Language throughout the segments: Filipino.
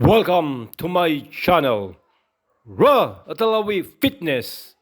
Welcome to my channel, Raw Atalawi Fitness,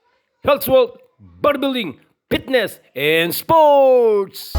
Health World, Bodybuilding, Fitness, and Sports!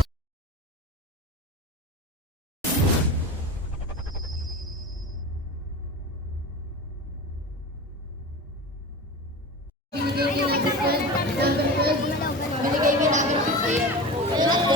Binigay niya number 12, binigay niya number 15. Kailan ko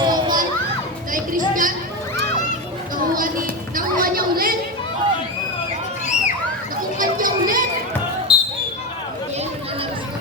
kay Christian, nakuha niya ulit. Nakuha niya ulit. Daniel, nalabas ko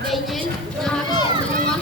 Daniel, nalabas ko dalawa.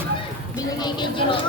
Binigay kay Jeron.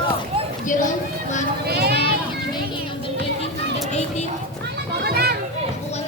Jeron, binigay kay number 18, number 18. Nakuha na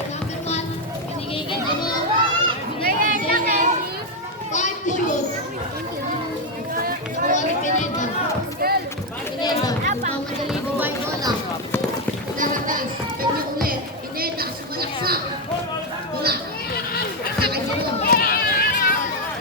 number 1, binigay kay Jeron. Binigay kay Daniel. 5 to shoot. Nakuha ni Pineda. Pineda, mamadali bubay bola. Naratas, kanya ulit. Pineda, sumalaksak. Wala. Saka Jerome.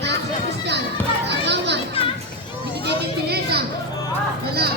Nasa Christian. Nakawan. Binigay kay Pineda. Wala.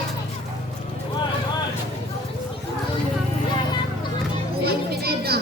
Nakuha ni Pineda.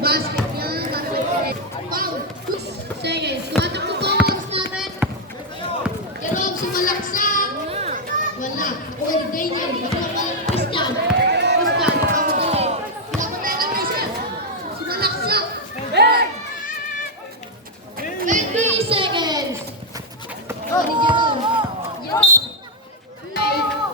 Basket niya. Foul. 2 seconds. Tumatakbo po ang oras natin. Jerome, sumalaksak. Wala. Nakuha ni Daniel. Nakuha pa lang Christian. Christian, nakamadali. Pinapatay ka na siya. Sumalaksak. 20 seconds. Oh, ni Jerome. Jerome.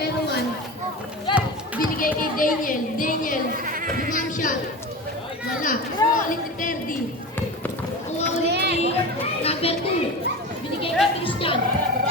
10-1. Binigay kay Daniel. Daniel, dumam siya. Wala. Nakuha ulit ni Terdy. Nakuha ulit ni number 2. Binigay kay Christian.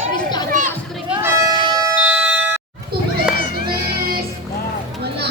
Christian, pinaka-spray kay Tumutok at Tumes. Wala.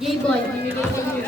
J-Boy, binigay kay Yu.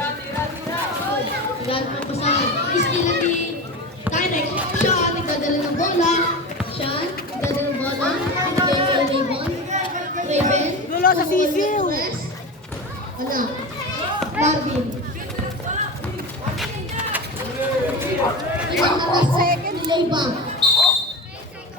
Galit ng pasahan. Istila ni Tyrex. Siya, nagdadala ng bola. Siya, nagdadala ng bola. Binigay kay Raven. Raven. Dulo sa sisiw. Wala. Marvin. Ilang matas ni Leiva.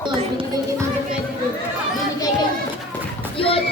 Binigay kay number 22. Binigay kay yun.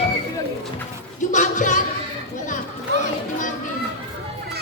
Yung bomb shot. Wala. Ulit ni Marvin.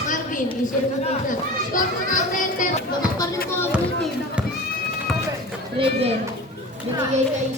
Marvin. Isiro mo kayo siya. Score po natin. Lamang pa rin po ang blue team. Raven. Binigay kay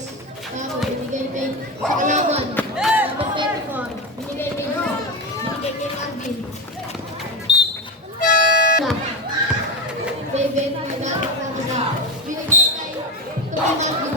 Taro. Binigay kay sa kalaban. Number 24. Binigay kay Jun. Binigay kay Marvin. Wala. Raven. Wala. Binigay kay Marvin.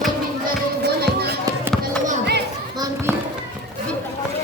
Marvin. Gano'n yung bola. Inaakit ng dalawa. Marvin.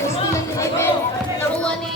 Gusto lang ni Raven. Nakuha ni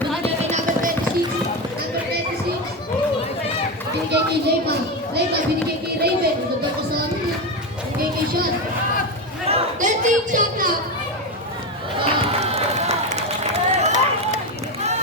binigay kay number 26. Number 26. Binigay kay Leiva. Leiva. Binigay kay Raven. Ganda ko sa ano. Binigay kay Sean. 13 shot na.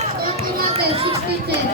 Score po natin, 16-10.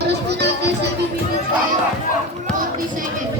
Oras po natin, 7 minutes left, 40 seconds.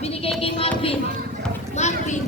Binigay kay Marvin. Marvin.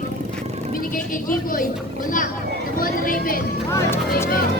Binigay kay G-Boy. Wala. Nakuha ni Raven. Raven.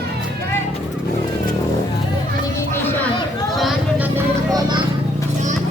Binigay kay Sean. Sean, nagdala ng bola. Sean,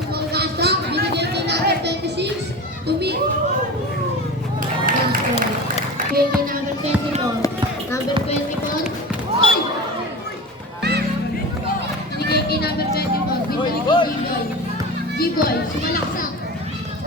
sumangkasa. Binigay kay number 26. Tumik. Binigay kay number 24. Number 24. Oy! Binigay kay number 24. Binigay kay G-Boy. G-Boy, sumalaksak.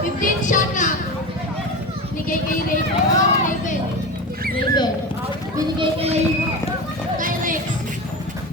15 shot na. Binigay kay Raven. Raven. Raven. Binigay kay Tyrex.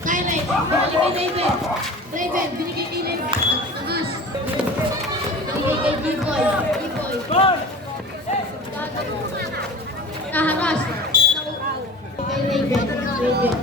Tyrex. Binigay kay Raven. Raven. Binigay kay Raven. At angas. Binigay kay G-Boy. G-Boy. Nahangas. Kay Raven. Raven.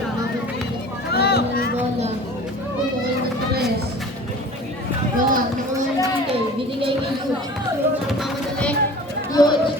Habang ng bola. Pumukol ng tres. Wala. Nakuha ng binigay. Binigay kay Yude. Mamadali. Yude.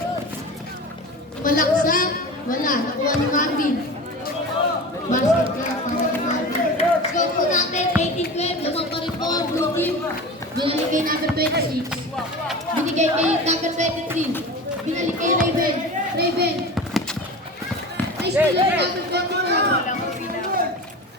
Malaksak. Wala. Nakuha ni Marvin. Basket na. Para ni Marvin. Score po natin. 18-12. Lamang pa rin po ang blue team. Binalik kay number 26. Binigay kay number 23. Binalik kay Raven. Raven. Nice kill kay number 24.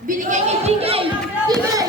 Binigay kay Digay. Digay.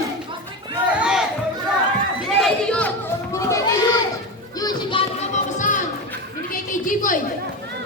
Binigay kay Yude. Binigay kay Yude. Yude, si Gano. G-Boy.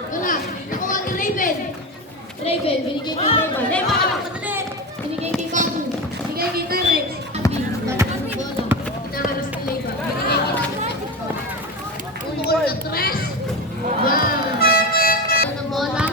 Wala. Nakuha ni Raven. Raven, binigay kay Raven. Raven, anak patali. Binigay kay Bagu. Binigay kay Terex. Abi, balik ng bola. Inaharas ni Raven. Binigay kay Nabi. Umukol na tres. Yan. Ng bola.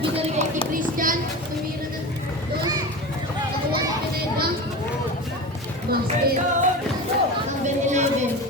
Binigay kay Christian. Tumira ng dos. Nakuha ni Pineda. Basket. Number 11.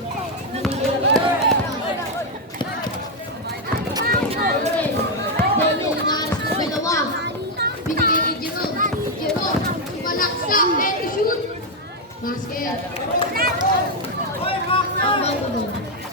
Binigay kay Daniel, nakaras ng dalawa. Binigay kay Jerome. Jerome, sumalaksak. Ready to shoot. Basket.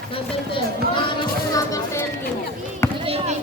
Number 12. Nakaras ng number 13. Binigay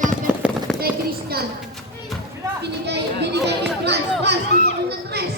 kay Christian. Binigay kay Franz. Franz, di mo kung na-tres.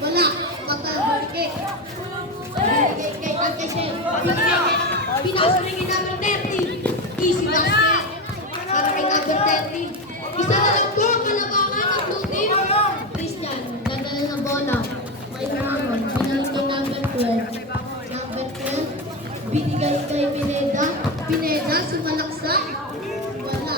Wala. Binigay kay Alcacel. Binigay kay pinasok rin kay number 30. Easy basket. Para kay number 30. Isa na lang po, kalabangan ng blue team. Christian, dadala ng bola. May naman, binalik kay number 12. Number 12, binigay kay Pineda. Pineda, sumalaksak. Wala,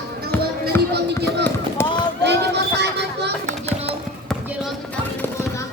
nalibang ni Jerome. Ready mo tayo man po? Ni Jerome. Jerome, dadala ng bola.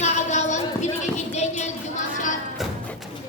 Nakagawan, binigay kay Daniel, dumasyan.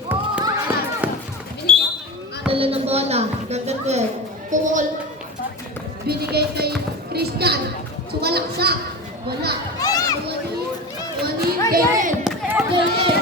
Wala, binigay. Dala ng bola, number 12. Paul, binigay kay Christian, sumalaksak, wala, Juanin, Daniel, Pineda,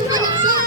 sumalaksak,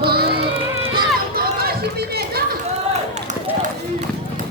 bakit si Pineda?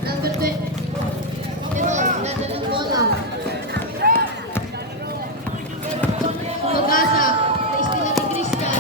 Number 2, pero, dadala ng bola. Sumagasa, na-istila ni Christian,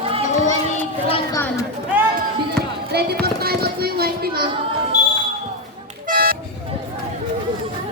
nakuha ni Randall. Ready for time out po yung white team, ha?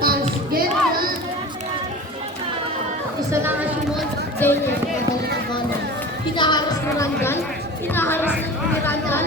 Basket na. Isa lang ang Simon. Daniel, padala ng bola. Hinaharas ni Randall. Hinaharas ni Randall.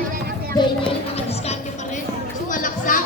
Daniel, nakadiskarte pa rin. Sumalaksak.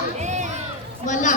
Wala.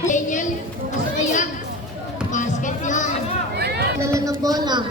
Daniel, nasa kaya? Basket yan. Dala ng bola.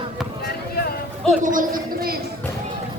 Pumukol ng tres.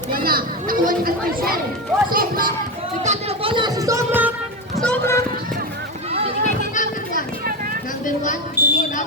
Wala. Nakuha ni Alcacel. Sobrak. Itat na bola si Sobrak. Sobrak. Binigay kay number 1. Number 1, tumira.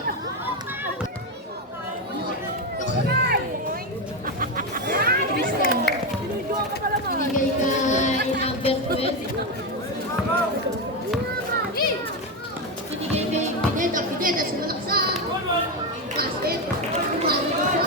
Christian. Binigay kay number 12. Binigay kay Pineda. Pineda, sumalaksak. Basket. Kumali ko siya.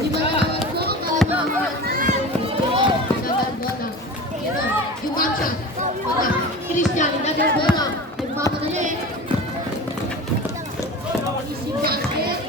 Di ba naman po, kalamangan dadal bola. Yung matcha, wala. Christian, dadal bola. Nagmamadali. Easy basket.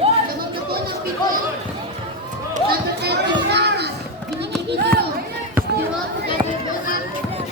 Naman na po ng pito. Number 10, hinaras. Binigay kay Jerome. Jerome, dadal bola.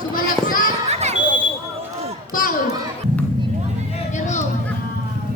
Sumalaksak. Foul. Jerome,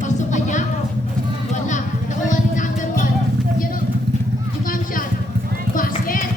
pasok ka niya. Wala. Nakuha ni number 1. Jerome, jump shot. Basket.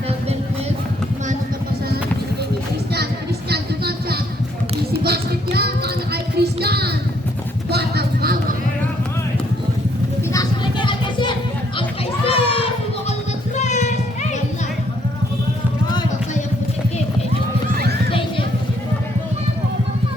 Number 12. Mano ka pa sa Christian. Christian, jump shot. Easy basket yan. Kala kay Christian. Batang bawa. Pinasok na kay Alcacel. Alcacel. Pumukol ng tres. Wala. Papaya putikit kay Alcacel. Daniel.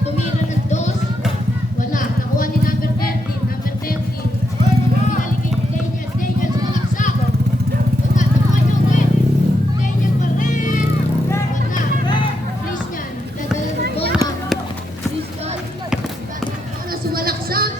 Tumira ng dos. Wala. Nakuha ni number 13. Number 13. Binalik kay Daniel. Daniel, sumalaksak. Wala. Nakuha niya ulit. Daniel pa rin. Wala. Christian. Dadala ng bola. Christian. Wala. Sumalaksak.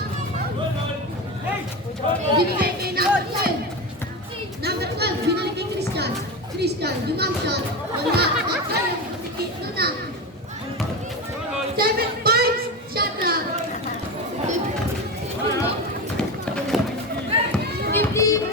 Binigay kay number 12. Number 12. Binalik kay Christian. Christian. Jump shot. Wala. Okay. Ito na. 7 points. Shot na. 15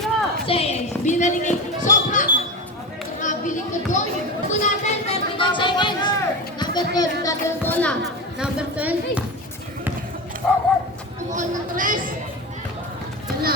seconds. Binalik kay Sobra. Nakabili ko doon. Ito natin. 39 seconds. Number 12. Dadal bola. Number 12. Pumukol ng tres. Wala.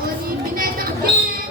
O ni Pineda again.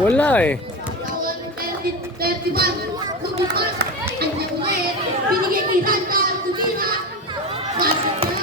Wala eh. Nakuha ni 21, lumipas, kanyang ulit, binigay kay Randall, tumira, pasok na.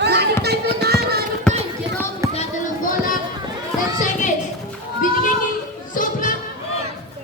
Running time po na, running time. Jerome, nagdadalang bola, 10 seconds. Binigay kay Sobra,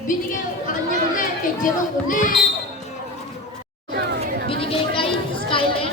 binigay kanyang ulit, kay Jerome ulit. Binigay kay Skyler,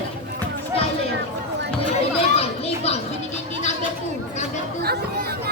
Skyler, binigay kay Levan, Levan, binigay kay number 2,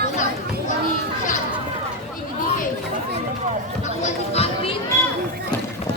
wala, nakuha ni Sean, binigay, nakuha ni Marvin,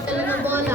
dala ng bola,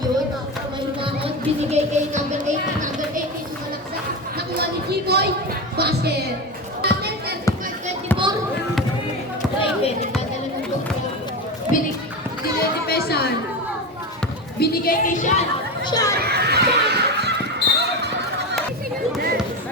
yun, may humahon, binigay kay number 8, sumalaksa, nakuha ni G-Boy, basket, natin, 35-24, Raven, nagdadala ng bola, binigay ni Pesan, binigay kay Sean, Sean,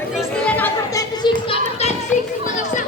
Next nila number 36, sumalaksa.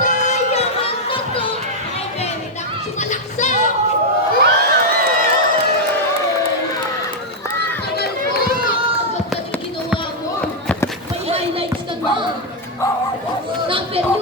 Sayang ang tato. Ay, very nice. Sumalaksa. Tagal mo. Ganda ng ginawa mo. May highlights ka mo. Number you.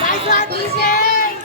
Nice one, Vincent!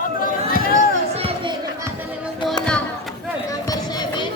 Number 7, nakadala ng bola. Number 7.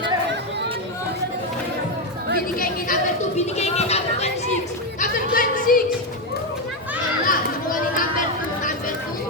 Binigay kay number 2, binigay kay number 26. Number 26! Wala, nakuha ni number 2, number 2.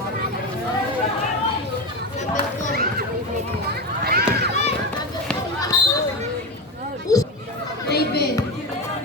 Number 4. Raven,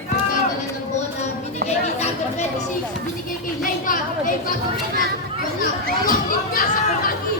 nakadala ng bola. Binigay kay number 26, binigay kay Leiva. Leiva, tumina. Wala, walking niya sa pagkaki.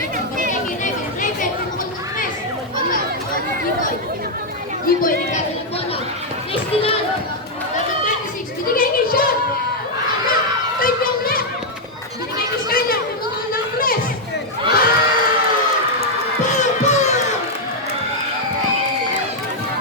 Binigay kay Raven, Raven, pinukol ng press. Wala, G-Boy. G-Boy, nagkakaroon ng bola. Next nila, number 26, binigay kay Sean. Wala, time niya ulit. Binigay kay Skyler, pinukol ng press.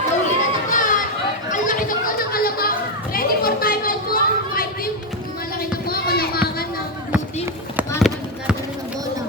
Nahuli na naman. Ang laki na po ng alamang. Ready for time out po ang white team. Lumalaki na po ang kalamangan ng blue team. Para magdadala ng bola.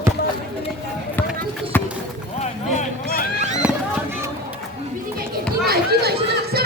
Binigay kay G-Boy. G-Boy, sumalaksa.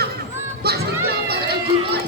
Basket na para kay G-Boy.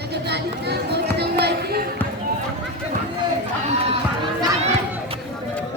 Nagagalit na ang coach ng white team.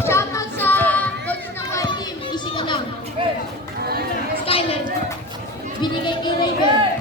Shoutout sa coach ng white team. Easy ka lang. Skyler. Binigay kay Raven.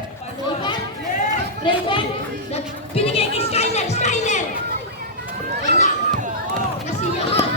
Raven. Binigay kay Skyler. Skyler. Wala. Nasiyahan.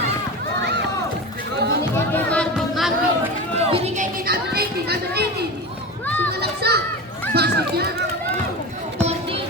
Binigay kay Marvin. Marvin. Binigay kay number 18. Number 18. Sumalaksa. Basket yan. 14.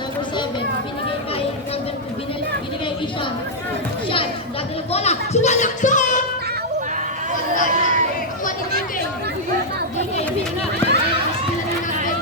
Number 7. Binigay kay number 2. Binigay kay Sean. Sean. Dati ng bola. Sumalaksa! Wala yan. Nakuha ni JK. JK, binigay kay Sean.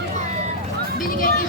Binigay kay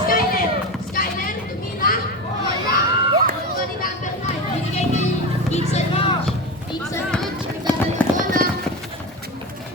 Skyler. Skyler, tumira. Wala. Nakuha ni number 9. Binigay kay Ethan Lodge. Ethan Lodge, nagdadala ng bola.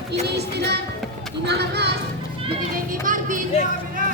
Iniis nila. Hinaharas. Binigay kay Marvin.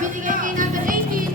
Binigay kay number 18.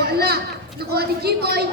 Wala. Nakuha ni G-Boy.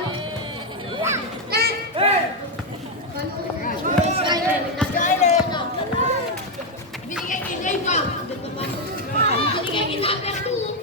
Skyler. Binigay kay Leiva. Binigay kay number 2.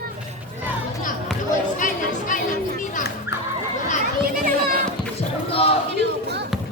Wala. Nakuha ni Skyler. Skyler, tumira. Wala. Sa ulo.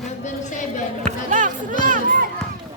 Number 7. Relax, relax.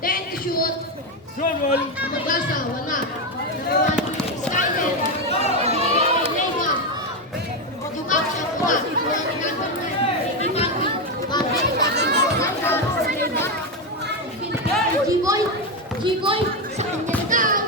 10 to shoot. Magasa. Wala. Nakuha ni Skyler. Binigay kay Leiva. Yung backshot. Wala. Nakuha ni number 9. Kay Marvin. Marvin. G-Boy, G-Boy, sa kanya na daw.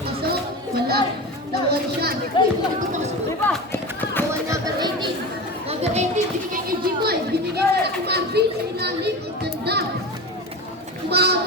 Pasok, wala. Nakuha siya. Uy, hindi ko pasok. Nakuha number 18. Number 18, binigay kay G-Boy. Binigay na kay Marvin sa ilalim. Ang ganda. Umahap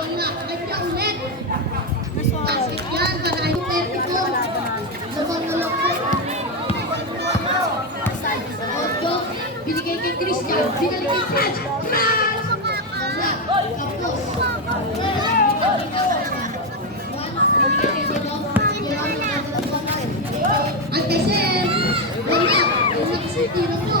tira mo.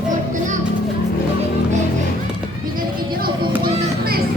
Short na lang. Binalik kay Jero, pupukol ng press.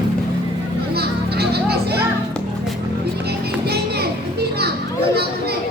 Wala, tayo ang press eh. Binigay kay Daniel, tira. Wala ulit.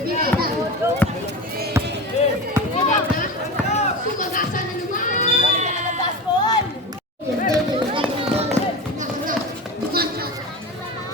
Binigay na. Sumagasa na naman.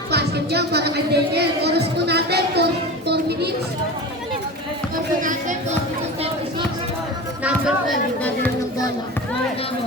Basket dyan para kay Daniel. Oras po natin, 4 minutes. Oras po natin, 4 minutes 36. Number 12, nagdadala ng bola. Marinamo.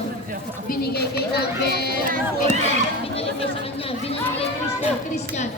Binigay kay number 8. Binalik kay sa kanya. Binalik kay Christian. Christian.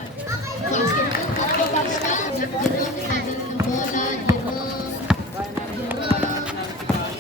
Basket po kay Christian. Jerome, nagdadala ng bola. Jerome.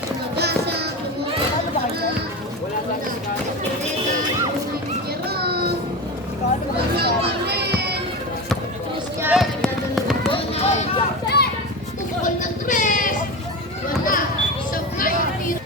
Sumagasa. Pumukul ng bola. Wala.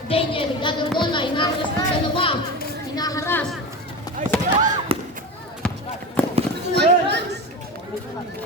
Daniel, gadang bola, inaharas ng dalawa. Inaharas.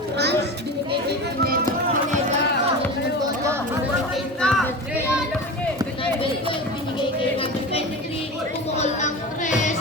Franz, binigay kay Pineda. Pineda, gadang ng bola. Binigay kay number 3. Number 12, binigay kay number 23. Pumukol ng 3.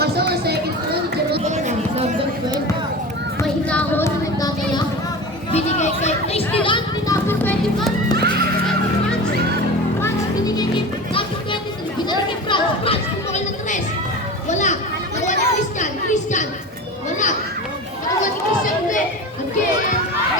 Pasok ang second round, Jerome number 12. Mahinahon na nagdadala. Binigay kay Estilan, ni number 21. Franz, binigay kay number 23. Binigay kay Franz. Franz, pumukol ng 3. Wala. Nakuha ni Christian. Christian. Wala. Nakuha ni Christian ulit. Again.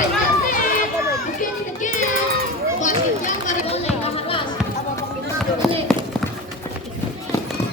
Again. Again and again. Basket niya para bola inaharas. Ulit.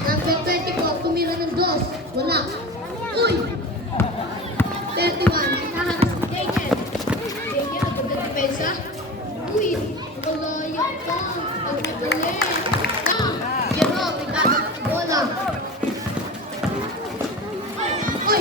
Number 24, tumira ng dos. Wala. Uy! 31, inaharas ni Daniel. Daniel, nagpagod depensa. Uy! Wala yan pa. Nagpagod. Jerome, nagdadala ng bola. Uy!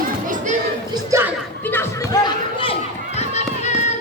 Christian! Pinasok na yung number 12!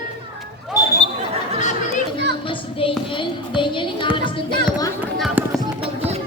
Number 12! Si Daniel. Daniel, inaharas ng dalawa. Napakasipag doon.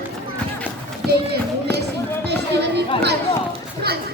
Daniel, Messi. Messi na ni Franz. Franz,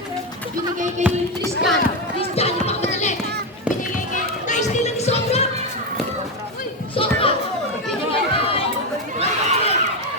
binigay kay Christian. Christian, ipakamadali. Binigay kay Nice nila ni Sopra. Sopra. Binigay kay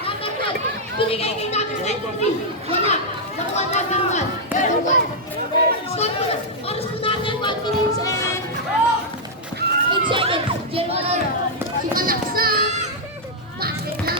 number 12. Binigay kay number 23. Wala. Nakuha number 1. Number 1. Sopra. Oras po natin 1 minutes and 8 seconds. Jerome. Si Malaksa. Basket na.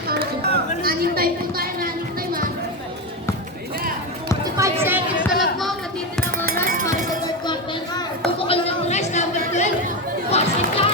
Running time po tayo. Running time ha. 5 seconds na lang po. Natitirang oras para sa third quarter. Pupukol ng rest. Number 12. Basket na.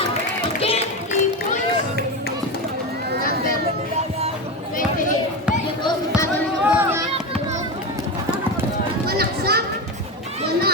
Again. 3 points. Number 28. Jerome. Magdadala ng bola. Jerome. Malaksa. Wala.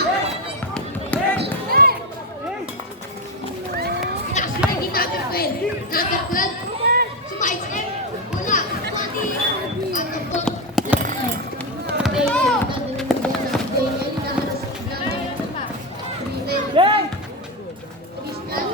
Taas na yung number 12. Number 12. Si Mike Step. Wala. 20. Out of box. Left side. Daniel. Dadala ng bola. Daniel. Inaharas ng 3. Christian.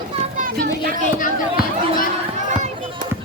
Binigay kay number 31.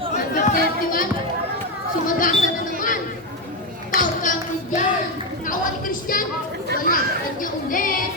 Number 31. Sumagasa na naman. Foul counted dyan. Nakuha ni Christian. Wala. Kanya ulit.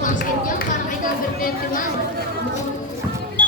Basket niya para kay number 31. Mukhang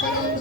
parang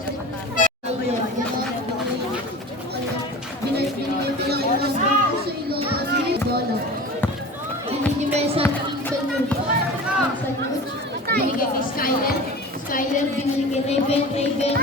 Binigay sa Kingston Woods. Binigay kay Skyler. Skyler, binigay kay Raven. Raven.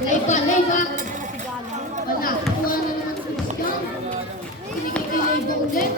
Leiva. Leiva. Wala. Kuha na naman si Christian. Binigay kay Leiva ulit.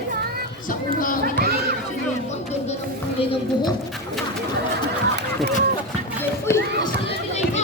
Sa unangin na si Leiva. Ang ganda ng kulay ng buhok. Uy, mas nila ni Leiva.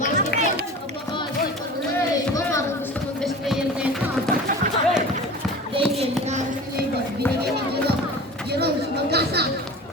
Basket yan. Napaka-asip ang naman ni Leiva. Parang gusto mag-best player na ito. Daniel, inaharas ni Leiva. Binigay ni Jerome. Jerome, sumagasa.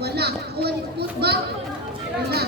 Wala. Kuha ni football. Wala.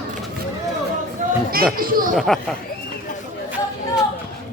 Take the shoot.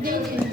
Daniel.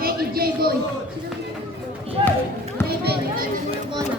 Bigay kay J-Boy. Raven, nagdadala ng bola.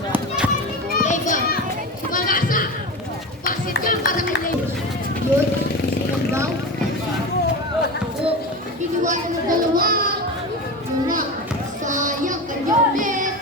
Leiva. Sumagasa. Basket yan para kay Leiva. Good. Second down. iniwanan ng dalawa. Wala. Sayang, kanya ulit.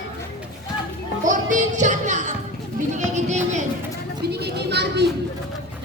14 shot na. Binigay kay Daniel. Binigay kay Marvin.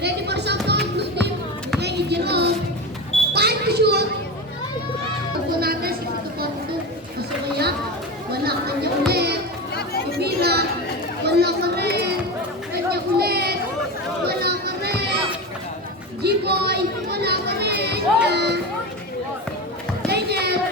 Ready for sample. Blue team. Binigay kay Jerome. Time to shoot. Pagko natin, 62-42. Kaso kaya, wala. Kanya ulit. Ibira. Wala ka rin. Kanya ulit. Wala ka rin. G-Boy. Wala ka rin. Daniel.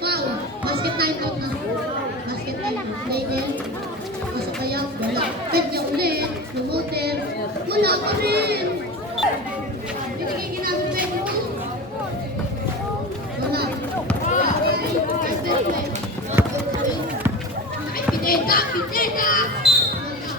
Wow. Basket time out na. Basket time out. Daniel. Kaso kaya, wala. Kanya ulit. Promoter. Wala ka rin. Binigay ginagawa 22. Wala. Wala ka rin. Pineda! Pineda! Wala.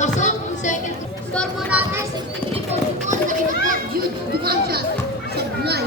Pasok yung second. Score mo natin, 63-44. Nakita ko, Jude, dumang shot. Sablay.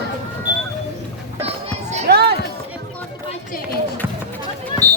Second, 45 seconds.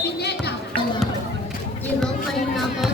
Pineda. Wala. Jerome, mahinapan.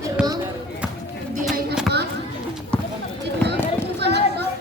Jerome, behind na pa. Jerome, tumalaksak.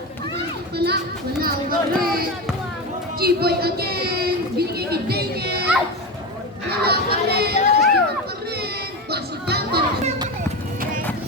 Wala. Wala. Wala. G-Boy again. Binigay kay Daniel. Wala pa rin. Wala pa rin. Basket lang para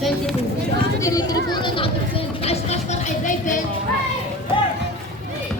22. Tiri-tribuno, number 20. Ice pass para kay Raven.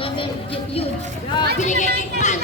Number yun. Binigay kay Franz.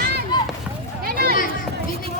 Franz.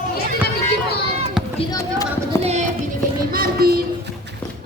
Gusto namin Jerome. Jerome yung papadali. Binigay kay Marvin.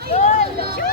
Wala pa.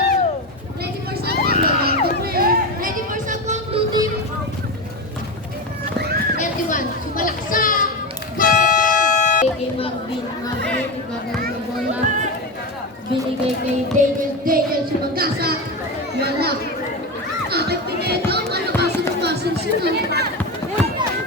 Ready for something. Wala pa rin. Ready for something. Blue team. 31. Sumalaksak. Kay Marvin. Marvin. Nagdadala ng bola. Binigay kay Daniel. Daniel sumagasa. Wala. Kay Pineda. Malakasin ang masin-sunan.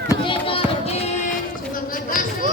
Pineda again. Sumagasa.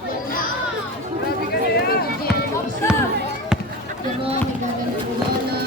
Wala. Jerome. Nagdadala ng bola.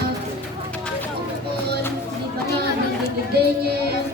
Upon. Di ba na. Binigay kay Daniel.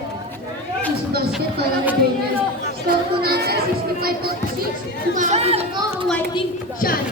Isang basket para kay Daniel. Score ko natin, 65-46. Kumakabit ako ang winding. Sean.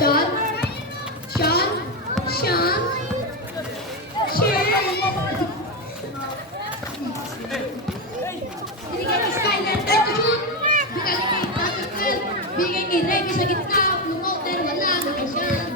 Sean. Sean. Sean. Sean. Binigay kay Skyler. Time to shoot. Binigay kay Butterfield. Binigay kay Remy sa gitna. Promoter. Wala. Nakay Sean.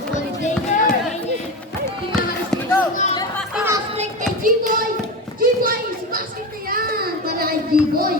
Bumalik Daniel. Daniel. Pinaharas kay Daniel. Pinaflake kay G-Boy. G-Boy. Si basket na yan. Para kay G-Boy.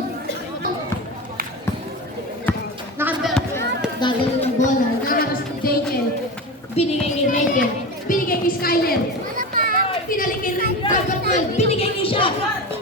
Number 12. Dadalo ng bola. Narakas ni Daniel. Binigay kay Raven. Binigay kay Skyler. Pinalik kay number 12. Binigay kay Sean.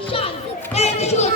Sean. And shoot.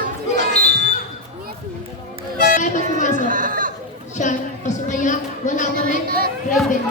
Kaya ba pumasok? Sean. Pasumaya. Wala pa rin. Raven.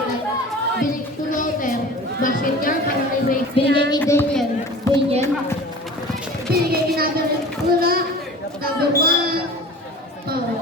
Binigay ko Lothar. Basket yard para kay Raven. Binigay kay Daniel. Daniel. Binigay kay number 1. Number 1. Oh.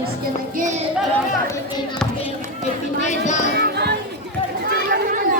Christian again. Kay number. Kay Pineda.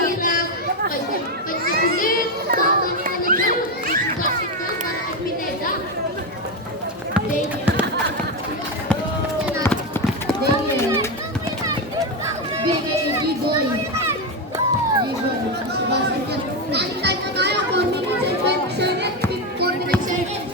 Pira. Kanya ulit. Tama niya na lang. Basket na para kay Pineda. Daniel. Daniel. Binigay kay G-Boy. G-Boy. Sa basket yan. Time na tayo. 4 minutes and 49 seconds.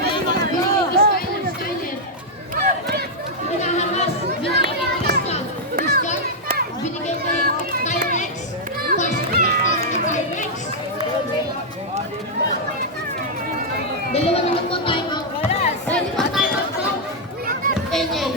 Binigay kay Skyler. Skyler. Pinahamas. Binigay kay Krista. Krista. Binigay kay Tyrex. Basket na para kay Tyrex. Dalawa na lang po time out. Ready po time out po. Daniel.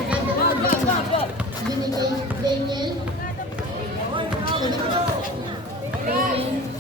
Binigay Daniel.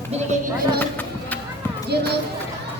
Binigay kay Jerome. Jerome.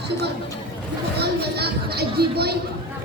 Sumag. Wala. Kay G-Boy.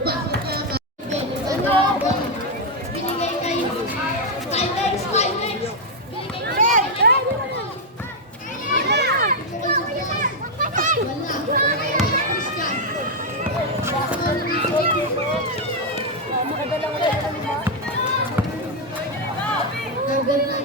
Bakit ka? Binigay kay Tyrex. Tyrex. Binigay kay wala. Christian. Number 9.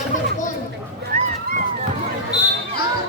Number 4.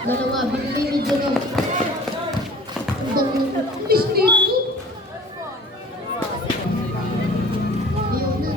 Dalawa, binigay ni Jerome. Ang dalawa. Miss Nico. Ayun na.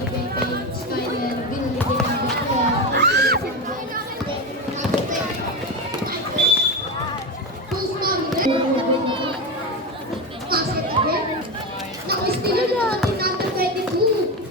binigay kay Skyler, binigay kay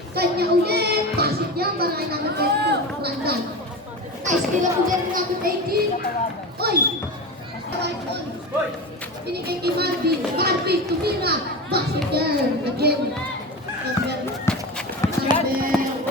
Kanya ulit, pasit niya, barangay number 22, Randan. Nice, kila ulit number 18. Oy! Right on. Binigay kay Marvin. Marvin, tumira. Pasit niya. Again.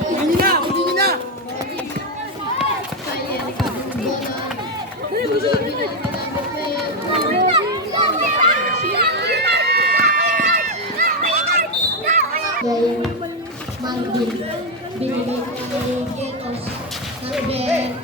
Hindi na! Hindi na! Kay Marvin, binigay kay Getos, number 10,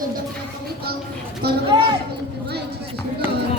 ganda mo na pakita, para makasok ang tumayan sa susunod.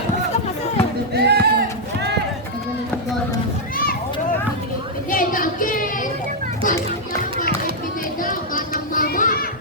Number 10, tagalan ng bola. Binigay kay Pineda again! Pasok niya ka kay Pineda, batang mama.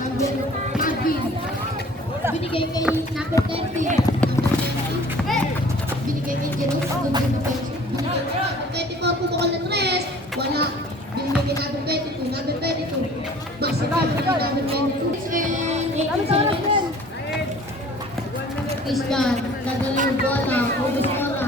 Number Marvin, binigay kay number 30, binigay kay Jeros, binigay kay number 24, pupukol ng 3, wala. Binigay kay number 22, number 22. Basta ka kay number 22. And 18 seconds. Iskan, dadala yung bola, ubus bola.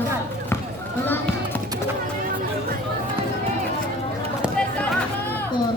Wala na. Four.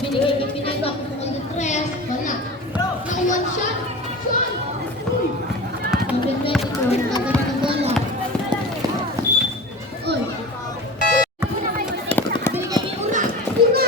Binigay kay Pineda, pupukol ng 3, wala. Naka-one shot, shot! Number 22, dadala ng bola. Oy. Binigay kay Una. Una!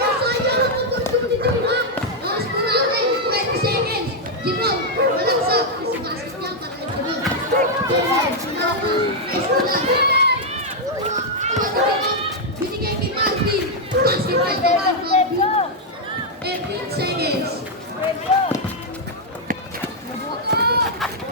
Ang sayang ang opportunity ni Una. Oras po natin, 20 seconds. Jerome, walang sa. Basket niya para kay Jerome. Jerome, Napa, nice Una. Binigay kay Marvin. Basket niya kay Marvin. 18 seconds.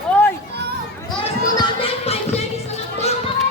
Hoy! Oras po natin, 5 seconds na lang po.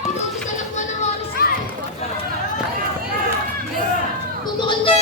Ito sa lang po ng oras. Pumukol na!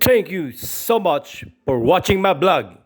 Thank you so much for watching my blog,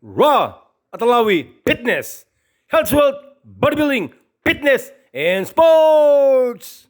Raw Atalawi Fitness, Health, Wealth, Bodybuilding, Fitness, and Sports.